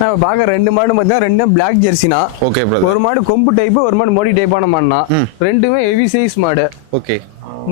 நான் பார்க்க ரெண்டு மாடு பார்த்தீங்கன்னா ரெண்டும் பிளாக் ஜெர்சினா. Okay brother. ஒரு மாடு கொம்பு டைப், ஒரு மாடு மோடி டைப்பான மாடுனா. ரெண்டுமே ஹெவி சைஸ் மாடு. ஓகே.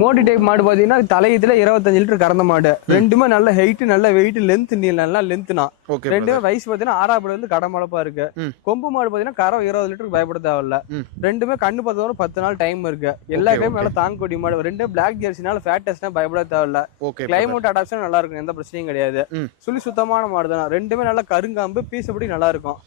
மோடி டைப் மாடு பாத்தீங்கன்னா தலையத்துல 25 லிட்டர் கறந்த மாடு. ரெண்டுமே நல்ல ஹைட், நல்ல வெயிட், லென்த் நல்லா லென்த்னா. ரெண்டுமே வயசு பாத்தீங்கன்னா 6ஆவது இருந்து கடமளப்பா இருக்கு. கொம்பு மாடு பாத்தீங்கன்னா கரை 20 லிட்டருக்கு பயப்பட தேவையில்ல. ரெண்டுமே கண்ணு பார்த்தவரை 10 நாள் டைம் இருக்கு. எல்லாமே மேல தாங்கக்கூடிய மாடு. ரெண்டு பிளாக் ஜெர்சினால ஃபேட்டஸ்னா பயப்பட தேவையில்ல. கிளைமேட் அடாப்ஷன் நல்லா இருக்கும், எந்த பிரச்சனையும் கிடையாது. சுழி சுத்தமான மாடு தான். ரெண்டுமே நல்லா கருங்காம்பு பீசப்படி நல்லா இருக்கும்.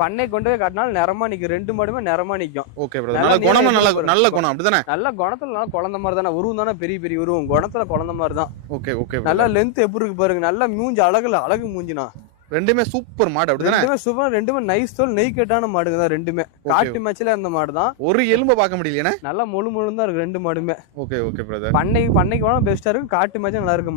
பண்ணை கொண்டு போய் காட்டினாலும் நிறமா நிக்கும். ரெண்டு மாடுமே நிறமா நிக்கும். Okay brother. நல்ல குணமா நல்ல குணம் அப்படிதானே? நல்ல குணத்துல நல்லா குழந்தை மாதிரி தானே. உருவம் தானே பெரிய பெரிய உருவம், குணத்துல குழந்தை மாதிரி தான். Okay okay. நல்லா லென்த் எப்படி இருக்கு பாருங்க. நல்லா மூஞ்சி அழகு மூஞ்சினா. ரெண்டுமே சூப்பர் மாடு அப்படிதானே? ரெண்டுமே சூப்பர். ரெண்டுமே நைஸ் தோல் நெய் கட்டான மாடுங்க தான். ரெண்டுமே காட்டு மேட்ச்ல இருந்த மாடு தான். ஒரு எலும்ப பார்க்க முடியலையே. நல்லா முழு தான் இருக்கு ரெண்டு மாடுமே. Okay okay brother. பண்ணைக்கு வேணா பெஸ்டா இருக்கும். காட்டு மேட்ச் நல்லா இருக்கு.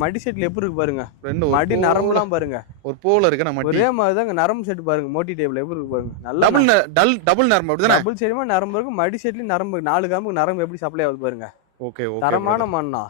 மடி செட்ல எப்படி இருக்கு பாருங்க. ரெண்டு மடி நரம்புலாம் பாருங்க ஒரு போல இருக்கு. நம்ம ஒரே மாதிரி தான் நரம்பு செட் பாருங்க. மோட்டி டேபிள் எப்படி இருக்கு பாருங்க. நல்லா டபுள் நரம்பு அப்படிதானே? டபுள் சைடுமா நரம்பு இருக்கு. மடி செட்லயும் நரம்பு 4 காம்புக்கு நரம்பு எப்படி சப்ளை ஆகுது பாருங்க. Okay okay. தரமான மாடுனா.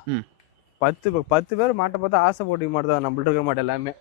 10 பேர் மாட்டை பார்த்து ஆசை போட்டு மாடு தான் நம்மள்ட்ட இருக்க மாட்டேன் எல்லாமே.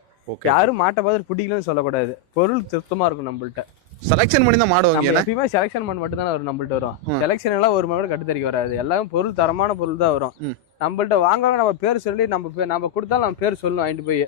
யாரும் மாட்டை பார்த்து பிடிக்கலன்னு சொல்லக்கூடாது. பொருள் திருத்தமா இருக்கும் நம்மள்ட்ட. செலக்ஷன் பண்ணி தான் மாடு வாங்கி எப்பயுமே செலக்ஷன் பண்ண மட்டும் தான் வரும் நம்மள்ட்ட வரும். செலக்ஷன் எல்லாம் ஒரு மாடு கட்டுத்தறிக்க வராது. எல்லாமே பொருள் தரமான பொருள் தான் வரும். நம்மள்ட்ட வாங்குவாங்க. நம்ம பேர் சொல்லி நம்ம கொடுத்தாலும் நம்ம பேர் சொல்லணும். வாங்கிட்டு போய்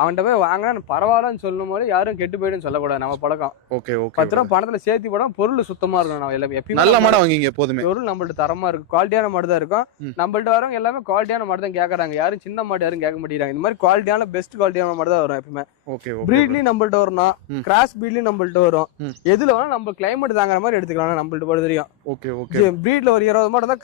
அவன்கிட்ட போய் வாங்கினா பரவாயில்லன்னு சொல்லும் போது யாரும் கெட்டு போயிடுன்னு சொல்லக்கூடாது. நம்ம பழக்கம். Okay okay. 10 ரூபா பணத்துல சேர்த்து போட பொருள் சுத்தமா இருக்கும். நம்ம எல்லாமே எப்பயும் நல்ல மாடு வாங்கிங்க எப்போதுமே. பொருள் நம்மள்ட்ட தரமா இருக்கு. குவாலிட்டியான மாடு தான் இருக்கும். நம்மள்ட்ட வரவங்க எல்லாமே குவாலிட்டியான மாடு தான் கேட்கறாங்க. யாரும் சின்ன மாடு யாரும் கேட்க மாட்டேங்கிறாங்க. இந்த மாதிரி குவாலிட்டியான பெஸ்ட் குவாலிட்டியான மாடு தான் வரும் எப்பவுமே. ஓகே. பிரீட்லயும் நம்மள்ட்ட வரணும், கிராஸ் பிரீட்லயும் நம்மள்ட்ட வரும். எதுல வேணா நம்ம கிளைமேட் தாங்குற மாதிரி எடுத்துக்கலாம். நம்மள்ட்ட போட தெரியும். Okay okay. பிரீட்ல ஒரு 20 மாடு இருந்தா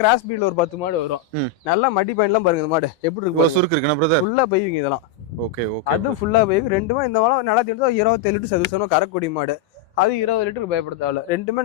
கிராஸ் பிரீட்ல ஒரு 10 மாடு வரும். நல்லா மடி பாயிண்ட்லாம் பாருங்க. இந்த மாடு எப்படி இருக்கு. சுருக்கு இருக்குனா பிரதர்? ஃபுல்லா பைவிங்க இதெல்லாம். Okay okay. அது ஃபுல்லா பைவிங்க. ரெண்டுமே இந்த மாடு நல்லா 27 லிட்டர் சதுசனம் கரக்குடி மாடு. அது 20 லிட்டருக்கு பயப்பட தேவையில்ல. ரெண்டுமே